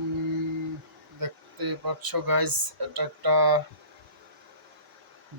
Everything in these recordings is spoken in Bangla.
উম, দেখতে পাচ্ছ গাইস, এটা একটা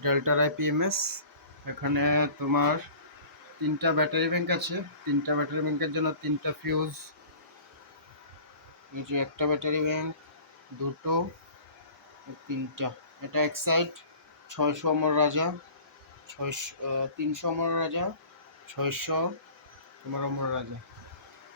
ডেল্টার আইপিএমএস। এখানে তোমার তিনটা ব্যাটারি ব্যাংক আছে। তিনটা ব্যাটারি ব্যাংকের জন্য তিনটা ফিউজ। এই যে একটা ব্যাটারি ব্যাংক, দুটো, তিনটা। এটা এক সাইড 600 অমর রাজা, 300 অমর রাজা, 600 তোমার অমর রাজা।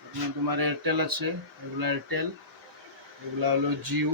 এখানে তোমার এয়ারটেল আছে, এগুলো এয়ারটেল, এগুলো হলো জিও,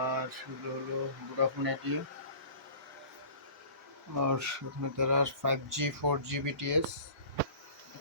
আর সেগুলো হলো ভোডাফোন আইডিয়া। আর এখানে তারা 5G 4G BTS,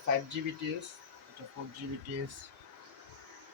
5G BTS, এটা 4G BTS।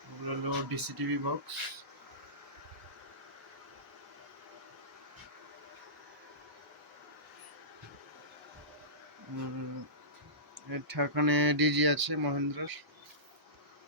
এগুলো হলো ডিসিটিভি বক্স। এখানে ডিজি আছে মহেন্দ্রার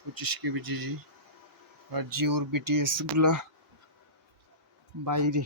25 KB ডিজি। আর জিওর বিটিএস গুলা বাইরে।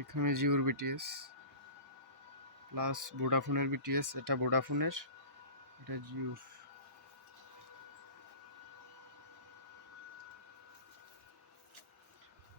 এখানে জিওর বিটিএস প্লাস ভোডাফোনের বিটিএস। এটা ভোডাফোনের, এটা জিওর।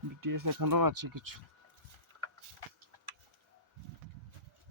বিটিএস এখানেও আছে কিছু,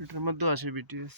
এটার মধ্যেও আছে বিটিএস।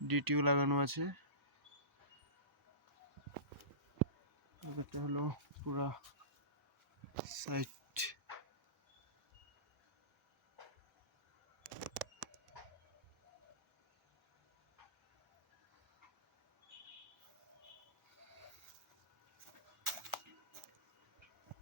ডিটিও লাগানো আছে। এটা হলো পুরা সাইট।